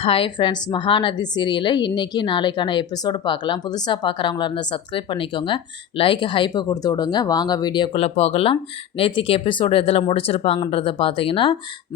Hi friends, Mahanadi சீரியலில் இன்றைக்கி நாளைக்கான எபிசோடு பார்க்கலாம். புதுசாக பார்க்குறவங்களா இருந்தால் சப்ஸ்கிரைப் பண்ணிக்கோங்க, லைக் ஹைப்பை கொடுத்து விடுங்க. வாங்க வீடியோக்குள்ளே போகலாம். நேற்றுக்கு எபிசோடு எதில் முடிச்சிருப்பாங்கன்றதை பார்த்தீங்கன்னா,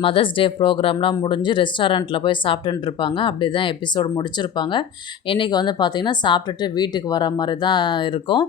மதர்ஸ் டே ப்ரோக்ராம்லாம் முடிஞ்சு ரெஸ்டாரண்ட்டில் போய் சாப்பிட்டுன்னு இருப்பாங்க. அப்படி தான் எபிசோடு முடிச்சிருப்பாங்க. இன்றைக்கி வந்து பார்த்திங்கன்னா சாப்பிட்டுட்டு வீட்டுக்கு வர மாதிரி தான் இருக்கும்.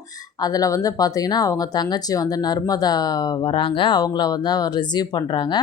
அதில் வந்து பார்த்திங்கன்னா அவங்க தங்கச்சி வந்து நர்மதா வராங்க. அவங்கள வந்து ரிசீவ் பண்ணுறாங்க.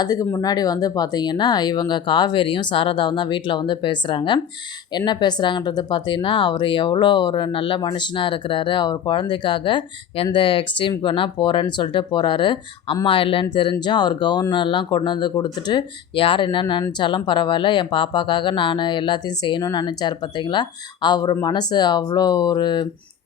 அதுக்கு முன்னாடி வந்து பார்த்திங்கன்னா இவங்க காவேரியும் சாரதாவும் தான் வீட்டில் வந்து பேசுகிறாங்க. என்ன பேசுகிறாங்கன்றது பார்த்திங்கன்னா, அவர் எவ்வளோ ஒரு நல்ல மனுஷனாக இருக்கிறாரு. அவர் குழந்தைக்காக எந்த எக்ஸ்ட்ரீமுக்கு வேணால் போகிறேன்னு சொல்லிட்டு போகிறாரு. அம்மா இல்லைன்னு தெரிஞ்சும் அவர் கவுனெல்லாம் கொண்டு வந்து கொடுத்துட்டு, யார் என்ன நினச்சாலும் பரவாயில்ல, என் பாப்பாக்காக நான் எல்லாத்தையும் செய்யணும்னு நினச்சார். பார்த்தீங்களா, அவர் மனசு அவ்வளோ ஒரு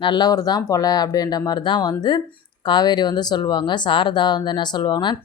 நல்லவர் தான் போல் அப்படின்ற மாதிரி தான் வந்து காவேரி வந்து சொல்லுவாங்க. சாரதா வந்து என்ன சொல்லுவாங்கன்னா,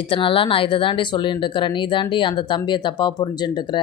இத்தனை நாளாக நான் இதை தாண்டி சொல்லிகிட்டு இருக்கிறேன், நீ தாண்டி அந்த தம்பியை தப்பாக புரிஞ்சுட்டுருக்கிற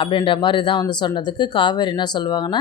அப்படின்ற மாதிரி தான் வந்து சொன்னதுக்கு காவேரி என்ன சொல்லுவாங்கன்னா,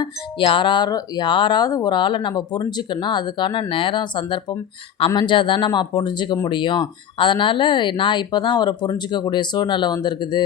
யாராவது ஒரு ஆளை நம்ம புரிஞ்சுக்கணும், அதுக்கான நேரம் சந்தர்ப்பம் அமைஞ்சால் தான் நம்ம புரிஞ்சிக்க முடியும். அதனால் நான் இப்போ தான் அவரை புரிஞ்சிக்கக்கூடிய சூழ்நிலை வந்திருக்குது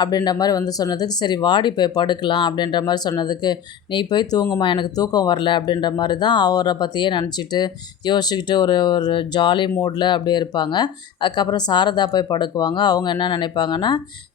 அப்படின்ற மாதிரி வந்து சொன்னதுக்கு, சரி வாடி போய் படுக்கலாம் அப்படின்ற மாதிரி சொன்னதுக்கு, நீ போய் தூங்குமா, எனக்கு தூக்கம் வரல அப்படின்ற மாதிரி தான் அவரை பற்றியே நினச்சிட்டு யோசிச்சுக்கிட்டு ஒரு ஒரு ஜாலி மூடில் அப்படியே இருப்பாங்க. அதுக்கப்புறம் சாரதா போய் படுக்குவாங்க. அவங்க என்ன நினைப்பாங்கன்னா,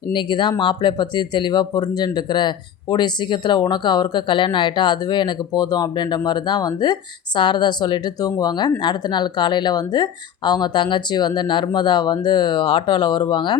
இன்றைக்கி தான் மாப்பிள்ளையை பற்றி தெளிவாக புரிஞ்சுட்டுருக்கிற, கூடிய சீக்கிரத்தில் உனக்கு அவருக்கு கல்யாணம் ஆகிட்டா அதுவே எனக்கு போதும் அப்படின்ற மாதிரி தான் வந்து சாரதா சொல்லிவிட்டு தூங்குவாங்க. அடுத்த நாள் காலையில் வந்து அவங்க தங்கச்சி வந்து நர்மதா வந்து ஆட்டோவில் வருவாங்க.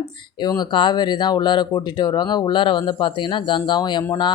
இவங்க காவேரி தான் உள்ளார கூட்டிகிட்டு வருவாங்க. உள்ளார வந்து பார்த்திங்கன்னா கங்காவும் யமுனா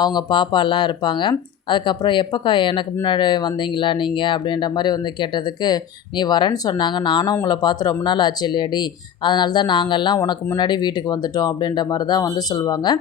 அவங்க பாப்பாலாம் இருப்பாங்க. அதுக்கப்புறம் எப்போக்கா எனக்கு முன்னாடி வந்தீங்களா நீங்கள் அப்படின்ற மாதிரி வந்து கேட்டதுக்கு, நீ வரேன்னு சொன்னாங்க, நானும் உங்களை பார்த்து ரொம்ப நாள் ஆச்சு இல்லையாடி, அதனால தான் நாங்கள்லாம் உனக்கு முன்னாடி வீட்டுக்கு வந்துட்டோம் அப்படின்ற மாதிரி தான் வந்து சொல்லுவாங்க.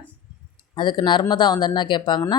அதுக்கு நர்மதா வந்து என்ன கேட்பாங்கன்னா,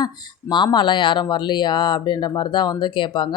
மாமாலாம் யாரும் வரலையா அப்படின்ற மாதிரி தான் வந்து கேட்பாங்க.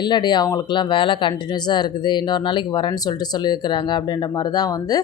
இல்லடி, அவங்களுக்குலாம் வேலை கண்டினியூஸாக இருக்குது, இன்னொரு நாளைக்கு வரேன்னு சொல்லியிருக்கிறாங்க அப்படின்ற மாதிரி தான் வந்து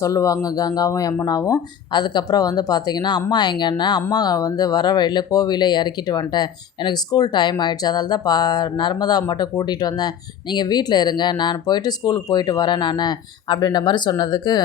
சொல்லுவாங்க கங்காவும் யமுனாவும். அதுக்கப்புறம் வந்து பார்த்திங்கன்னா, அம்மா எங்கன்னா, அம்மா வந்து வர வழியில் கோவிலே இறக்கிட்டு வந்துட்டேன், எனக்கு ஸ்கூல் டைம் ஆகிடுச்சு, அதனால தான் நர்மதாவை மட்டும் கூட்டிகிட்டு வந்தேன், நீங்கள் வீட்டில் இருங்க, நான் போயிட்டு ஸ்கூலுக்கு போயிட்டு வரேன் நான் அப்படின்ற மாதிரி சொன்னதுக்கு,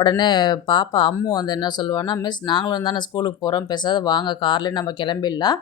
உடனே பாப்பா அம்மு வந்து என்ன சொல்லுவான்னா, மிஸ் நாங்களும் தானே ஸ்கூலுக்கு போகிறோம், பேசாத வாங்க கார்லேயே நம்ம கிளம்பிடலாம்,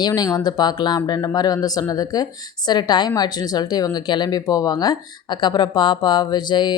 ஈவினிங் வந்து பார்க்கலாம் அப்படின்ற மாதிரி வந்து சொன்னதுக்கு, சரி டைம் ஆயிடுச்சுன்னு சொல்லிட்டு இவங்க கிளம்பி போவாங்க. அதுக்கப்புறம் பாப்பா விஜய்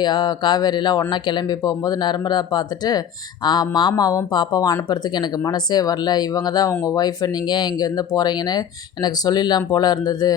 காவேரிலாம் ஒன்றா கிளம்பி போகும்போது நர்மதா பார்த்துட்டு, மாமாவும் பாப்பாவும் அனுப்புறதுக்கு எனக்கு மனசே வரல, இவங்க தான் உங்கள் ஒய்ஃபு, நீங்கள் இங்கேருந்து போகிறீங்கன்னு எனக்கு சொல்லிடலாம் போல் இருந்தது,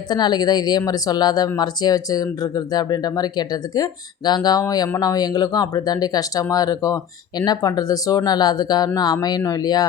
எத்தனை நாளைக்கு தான் இதே மாதிரி சொல்லாத மறைச்சே வச்சுக்கிட்டு இருக்கிறது அப்படின்ற மாதிரி கேட்டதுக்கு, கங்காவும் யமுனாவும் எங்களுக்கும் அப்படி தாண்டி கஷ்டமாக இருக்கும், என்ன பண்ணுறது, சூழ்நிலை அதுக்கான அமையணும் இல்லையா,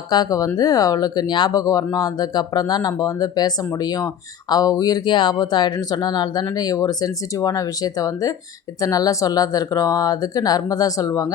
அக்காவுக்கு வந்து அவளுக்கு ஞாபகம் வரணும், அதுக்கப்புறம் தான் நம்ம வந்து பேச முடியும், அவள் உயிருக்கே ஆபத்தாயிடுன்னு சொன்னதுனால தானே ஒரு சென்சிட்டிவான விஷயத்த வந்து இத்தனை நல்லா சொல்லாத இருக்கிறோம். அதுக்கு நர்மதா சொல்லுவாங்க,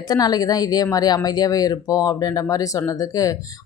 எத்தனை நாளைக்கு தான் இதே மாதிரி அமைதியாகவே இருப்போம் அப்படின்ற மாதிரி சொன்னதுக்கு,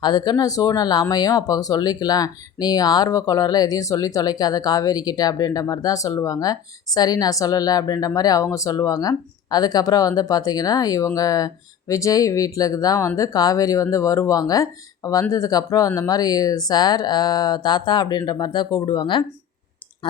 அதுக்குன்னு சூழ்நிலை அமையும், அப்போ சொல்லிக்கலாம், நீ ஆர்வ கோளாறுல எதையும் சொல்லி தொலைக்காத காவேரிக்கிட்ட அப்படின்ற மாதிரி தான் சொல்லுவாங்க. சரி நான் சொல்லலை அப்படின்ற மாதிரி அவங்க சொல்லுவாங்க. அதுக்கப்புறம் வந்து பார்த்திங்கன்னா, இவங்க விஜய் வீட்டிலுக்கு தான் வந்து காவேரி வந்து வருவாங்க. வந்ததுக்கப்புறம் அந்த மாதிரி சார், தாத்தா அப்படின்ற மாதிரி தான் கூப்பிடுவாங்க.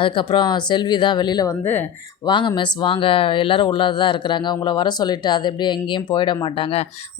அதுக்கப்புறம் செல்வி தான் வெளியில் வந்து, வாங்க மிஸ் வாங்க, எல்லோரும் உள்ளே தான் இருக்கிறாங்க, உங்களை வர சொல்லிவிட்டு அது எப்படி எங்கேயும் போயிட மாட்டாங்க,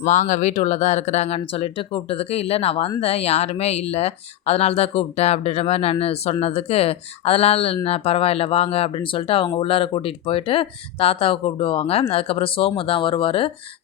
வாங்க வீட்டு உள்ளே தான் இருக்கிறாங்கன்னு சொல்லிட்டு கூப்பிட்டதுக்கு, இல்லை நான் வந்தேன் யாருமே இல்லை, அதனால தான் கூப்பிட்டேன் அப்படின்ற மாதிரி நான் சொன்னதுக்கு, அதனால் நான் பரவாயில்ல வாங்க அப்படின்னு சொல்லிட்டு அவங்க உள்ளார கூட்டிகிட்டு போயிட்டு தாத்தாவை கூப்பிடுவாங்க. அதுக்கப்புறம் சோமு தான் வருவார்.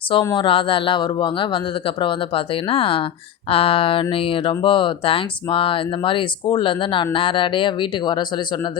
சோமு ராதா எல்லாம் வருவாங்க. வந்ததுக்கப்புறம் வந்து பார்த்திங்கன்னா, நீ ரொம்ப தேங்க்ஸ்மா, இந்த மாதிரி ஸ்கூல்லேருந்து நான் நேரடியாக வீட்டுக்கு வர சொல்லி சொன்னதுக்கு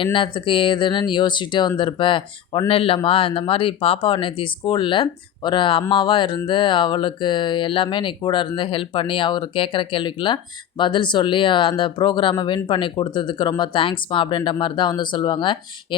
என்னத்துக்கு ஏதுன்னு யோசிச்சுட்டே வந்திருப்பேன், ஒன்றும் இல்லைம்மா, இந்த மாதிரி பாப்பாவை நேற்று ஸ்கூலில் ஒரு அம்மாவாக இருந்து அவளுக்கு எல்லாமே நீ கூட இருந்து ஹெல்ப் பண்ணி அவர் கேட்குற கேள்விக்கெல்லாம் பதில் சொல்லி அந்த ப்ரோக்ராமை வின் பண்ணி கொடுத்ததுக்கு ரொம்ப தேங்க்ஸ்மா அப்படின்ற மாதிரி தான் வந்து சொல்லுவாங்க.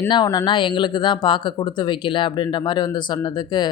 என்ன ஒன்றுன்னா எங்களுக்கு தான் பார்க்க கொடுத்து வைக்கல அப்படின்ற மாதிரி வந்து சொன்னதுக்கு,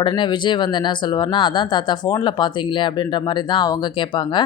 உடனே விஜய் வந்து என்ன சொல்லுவார்னா, அதான் தாத்தா ஃபோனில் பார்த்தீங்களே அப்படின்ற மாதிரி தான் அவங்க கேட்பாங்க.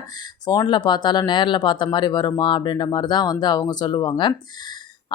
ஃபோனில் பார்த்தாலும் நேரில் பார்த்த மாதிரி வருமா அப்படின்ற மாதிரி தான் வந்து அவங்க சொல்லுவாங்க.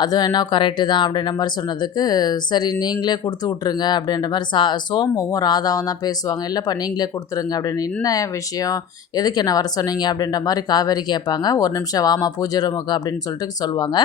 அதுவும் என்ன கரெக்டு தான் அப்படின்ற மாதிரி சொன்னதுக்கு, சரி நீங்களே கொடுத்து விட்ருங்க அப்படின்ற மாதிரி சோமுவும் ராதாவும் தான் பேசுவாங்க. இல்லைப்பா நீங்களே கொடுத்துருங்க அப்படின்னு. என்ன விஷயம், எதுக்கு என்ன வர சொன்னீங்க அப்படின்ற மாதிரி காவேரி கேட்பாங்க. ஒரு நிமிஷம் வாமா பூஜை ரூமுக்கு அப்படின்னு சொல்லிட்டு சொல்லுவாங்க.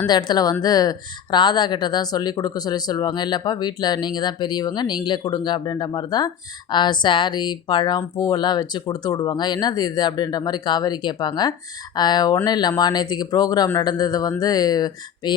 அந்த இடத்துல வந்து ராதா கிட்ட தான் கொடுக்க சொல்லுவாங்க. இல்லைப்பா வீட்டில் நீங்கள் தான் பெரியவங்க, நீங்களே கொடுங்க அப்படின்ற மாதிரி தான் சாரி, பழம், பூவெல்லாம் வச்சு கொடுத்து விடுவாங்க. என்னது இது அப்படின்ற மாதிரி காவேரி கேட்பாங்க. ஒன்றும் இல்லைம்மா, நேற்றுக்கு ப்ரோக்ராம் நடந்தது வந்து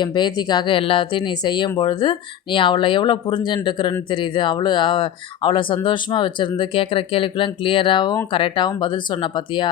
என் பேத்திக்காக எல்லாத்தையும் நீ செய்யும் பொழுது நீ அவளை எவ்வளோ புரிஞ்சுட்டுருக்குறன்னு தெரியுது. அவ்வளோ சந்தோஷமாக வச்சுருந்து கேட்குற கேள்விக்கெல்லாம் கிளியராகவும் கரெக்டாகவும் பதில் சொன்ன பார்த்தியா,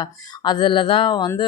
அதில் தான் வந்து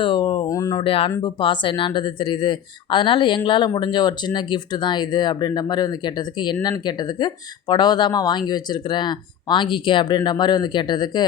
உன்னுடைய அன்பு பாசம் என்னான்றது தெரியுது. அதனால் எங்களால் முடிஞ்ச ஒரு சின்ன கிஃப்ட்டு தான் இது அப்படின்ற மாதிரி வந்து கேட்டதுக்கு, என்னன்னு கேட்டதுக்கு, புடவை தாம்மா வாங்கி வச்சுருக்கிறேன், வாங்கிக்க அப்படின்ற மாதிரி வந்து கேட்டதுக்கு,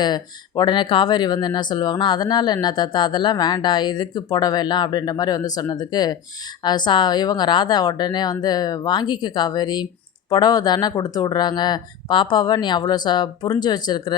உடனே காவேரி வந்து என்ன சொல்லுவாங்கன்னா, அதனால் என்ன தாத்தா, அதெல்லாம் வேண்டாம், எதுக்கு புடவை எல்லாம் அப்படின்ற மாதிரி வந்து சொன்னதுக்கு, இவங்க ராதா உடனே வந்து வாங்கிக்க காவேரி, புடவை தானே கொடுத்து விட்றாங்க, பாப்பாவை நீ அவ்வளோ புரிஞ்சு வச்சுருக்கிற,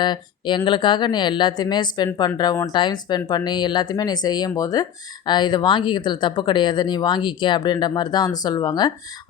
எங்களுக்காக நீ எல்லாத்தையுமே ஸ்பெண்ட் பண்ணுற, உன் டைம் ஸ்பெண்ட் பண்ணி எல்லாத்தையுமே நீ செய்யும்போது இதை வாங்கிக்கிறதுல தப்பு கிடையாது, நீ வாங்கிக்க அப்படின்ற மாதிரி தான் வந்து சொல்லுவாங்க.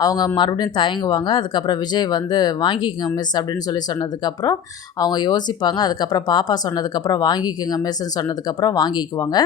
அவங்க மறுபடியும் தயங்குவாங்க. அதுக்கப்புறம் விஜய் வந்து வாங்கிக்கங்க மிஸ் அப்படின்னு சொன்னதுக்கப்புறம் அவங்க யோசிப்பாங்க. அதுக்கப்புறம் பாப்பா சொன்னதுக்கப்புறம் வாங்கிக்கங்க மிஸ்ன்னு சொன்னதுக்கப்புறம் வாங்கிக்குவாங்க.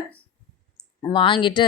வாங்கிட்டு,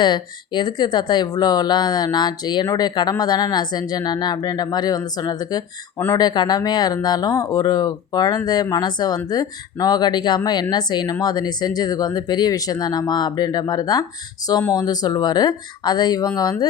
எதுக்கு தாத்தா இவ்வளோலாம், நான் என்னுடைய கடமை தானே நான் செஞ்சேன் அப்படின்ற மாதிரி வந்து சொன்னதுக்கு, உன்னுடைய கடமையாக இருந்தாலும் ஒரு குழந்தை மனசை வந்து நோகடிக்காமல் என்ன செய்யணுமோ அதை நீ செஞ்சதுக்கு வந்து பெரிய விஷயம் தானம்மா அப்படின்ற மாதிரி தான் சோமு வந்து சொல்லுவார். அதை இவங்க வந்து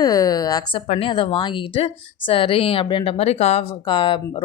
அக்செப்ட் பண்ணி அதை வாங்கிக்கிட்டு சரி அப்படின்ற மாதிரி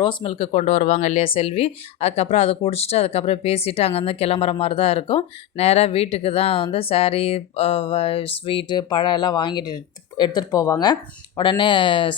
ரோஸ் மில்க்கு கொண்டு வருவாங்க இல்லையா செல்வி. அதுக்கப்புறம் அதை குடிச்சிட்டு அதுக்கப்புறம் பேசிவிட்டு அங்கேருந்து கிளம்புற மாதிரி தான் இருக்கும். நேராக வீட்டுக்கு தான் வந்து சாரீ, ஸ்வீட்டு, பழம் எல்லாம் வாங்கிட்டு எடுத்துகிட்டு போவாங்க. உடனே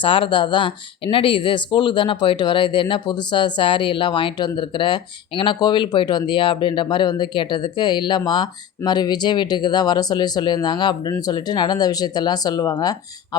சாரதா தான், என்னடி இது ஸ்கூலுக்கு தானே போயிட்டு வர, இது என்ன புதுசாக சாரீ எல்லாம் வாங்கிட்டு வந்திருக்கிற, எங்கன்னா கோவிலுக்கு போயிட்டு வந்தியா அப்படின்ற மாதிரி வந்து கேட்டதுக்கு, இல்லைம்மா இது மாதிரி விஜய் வீட்டுக்கு தான் வர சொல்லியிருந்தாங்க அப்படின்னு சொல்லிட்டு நடந்த விஷயத்தெல்லாம் சொல்லுவாங்க.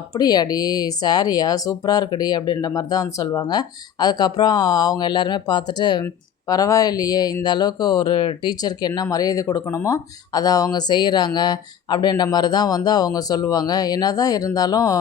அப்படியாடி, சாரியா சூப்பராக இருக்குடி அப்படின்ற மாதிரி தான் வந்து சொல்லுவாங்க. அதுக்கப்புறம் அவங்க எல்லாருமே பார்த்துட்டு, பரவாயில்லையே, இந்த அளவுக்கு ஒரு டீச்சருக்கு என்ன மரியாதை கொடுக்கணுமோ அதை அவங்க செய்கிறாங்க அப்படின்ற மாதிரி தான் வந்து அவங்க சொல்லுவாங்க. என்ன தான் இருந்தாலும்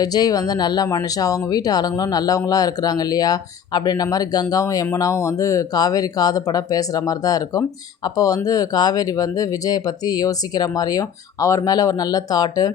விஜய் வந்து நல்ல மனுஷன், அவங்க வீட்டு ஆளுங்களும் நல்லவங்களாக இருக்கிறாங்க இல்லையா அப்படின்ற மாதிரி கங்காவும் யமுனாவும் வந்து காவேரி காதுபட பேசுகிற மாதிரி தான் இருக்கும். அப்போ வந்து காவேரி வந்து விஜயை பற்றி யோசிக்கிற மாதிரியும் அவர் மேலே ஒரு நல்ல தாட்டு,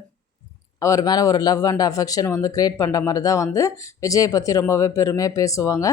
அவர் மேலே ஒரு லவ் அண்ட் அஃபெக்ஷன் வந்து க்ரியேட் பண்ணுற மாதிரி தான் வந்து விஜயை பற்றி ரொம்பவே பெருமையாக பேசுவாங்க.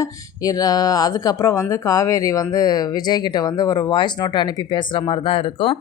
அதுக்கப்புறம் வந்து காவேரி வந்து விஜய்கிட்ட வந்து ஒரு வாய்ஸ் நோட் அனுப்பி பேசுகிற மாதிரி தான் இருக்கும்.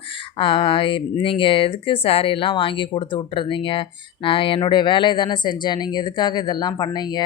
நீங்கள் எதுக்கு சாரீலாம் வாங்கி கொடுத்து விட்டுருந்தீங்க, நான் என்னுடைய வேலையை தானே செஞ்சேன், நீங்கள் எதுக்காக இதெல்லாம் பண்ணீங்க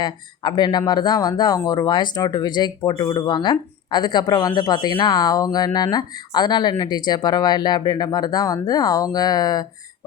அப்படின்ற மாதிரி தான் வந்து அவங்க ஒரு வாய்ஸ் நோட்டு விஜய்க்கு போட்டு விடுவாங்க. அதுக்கப்புறம் வந்து பார்த்திங்கன்னா அவங்க என்னென்னா, அதனால் என்ன டீச்சர் பரவாயில்ல அப்படின்ற மாதிரி தான் வந்து அவங்க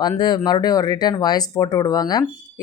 வந்து மறுபடியும் ஒரு ரிட்டன் வாய்ஸ் போட்டு விடுவாங்க.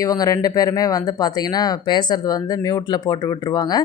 இவங்க 2 பேருமே வந்து பார்த்திங்கன்னா பேசுகிறது வந்து மியூட்டில் போட்டு விட்டுருவாங்க.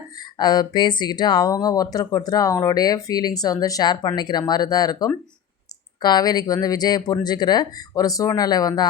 பேசிக்கிட்டு அவங்க ஒருத்தருக்கு ஒருத்தர் அவங்களுடைய ஃபீலிங்ஸை வந்து ஷேர் பண்ணிக்கிற மாதிரி தான் இருக்கும். காவேரிக்கு வந்து விஜயை புரிஞ்சுக்கிற ஒரு சூழ்நிலை வந்து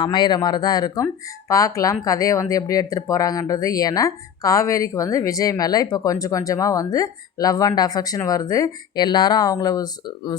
அமையிற மாதிரி தான் இருக்கும். பார்க்கலாம் கதையை வந்து எப்படி எடுத்துகிட்டு போகிறாங்கன்றது. ஏன்னா காவேரிக்கு வந்து விஜய் மேலே இப்போ கொஞ்சம் கொஞ்சமாக வந்து லவ் அண்ட் அஃபெக்ஷன் வருது. எல்லாரும் அவங்கள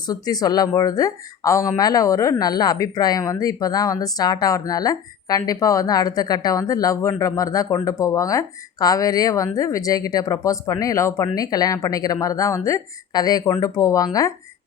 சுற்றி சொல்லும் பொழுது அவங்க மேலே ஒரு நல்ல அபிப்பிராயம் வந்து இப்போ தான் வந்து ஸ்டார்ட் ஆகிறதுனால கண்டிப்பாக வந்து அடுத்த கட்டம் வந்து லவ்ன்ற மாதிரி தான் கொண்டு போவாங்க. காவேரியே வந்து விஜய்கிட்ட ப்ரப்போஸ் பண்ணி லவ் பண்ணி கல்யாணம் பண்ணிக்கிற மாதிரி தான் வந்து கதையை கொண்டு போவாங்க.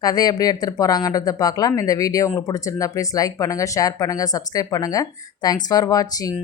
கதையை எப்படி எடுத்துகிட்டு போகிறாங்கன்றதை பார்க்கலாம். இந்த வீடியோ உங்களுக்கு பிடிச்சிருந்தா ப்ளீஸ் லைக் பண்ணுங்கள், ஷேர் பண்ணுங்கள், சப்ஸ்கிரைப் பண்ணுங்கள். தேங்க்ஸ் ஃபார் வாட்சிங்.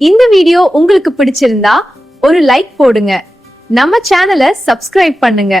இந்த வீடியோ உங்களுக்கு பிடிச்சிருந்தா ஒரு லைக் போடுங்க, நம்ம சேனலை சப்ஸ்கிரைப் பண்ணுங்க.